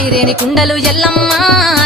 ఐరేని కుండలు ఎల్లమ్మ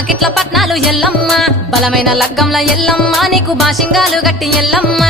కిట్ల పట్నాలు ఎల్లమ్మ బలమైన లగ్గంల ఎల్లమ్మ నీకు బాషింగాలు గట్టి ఎల్లమ్మ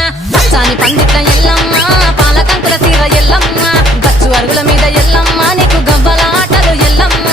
చాని పందిట్ల ఎల్లమ్మ పాలకంకుల తీర ఎల్లమ్మ గచ్చు అరుగుల మీద ఎల్లమ్మ నీకు గవ్వల ఆటలు ఎల్లమ్మ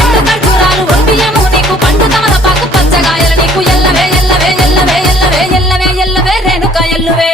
ఎండు ఖర్జూరాలు ఒంటియము నీకు పండు తమలపాకు పచ్చగాయలు నీకు ఎల్లవే ఎల్లవే ఎల్లవే ఎల్లవే ఎల్లవే ఎల్లవే రేణుక ఎల్లువే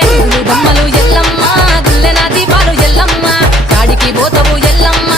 బొమ్మలు ఎల్లమ్మ గుల్లెన దీపాలు ఎల్లమ్మ కాడికి పోతవు ఎల్లమ్మ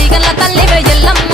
ఈగల్ల తల్లివే ఎల్లమ్మ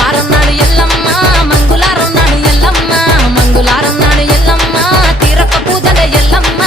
వారం నాడు ఎల్లమ్మ మంగులారం నాడు ఎల్లమ్మ మంగులారం నాడు ఎల్లమ్మ తీరొక్క పూజలే ఎల్లమ్మ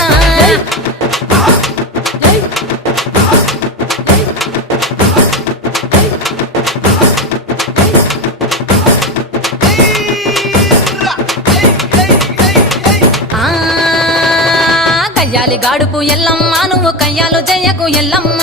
కయ్యాలి గాడుపు ఎల్లమ్మ నువ్వు కయ్యాలు జయ్యకు ఎల్లమ్మ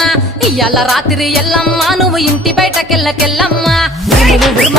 ఇయ్యాల రాత్రి ఎల్లమ్మ నువ్వు ఇంటి బయటకెళ్ళకెళ్ళమ్మ నువ్వు ఉర్మ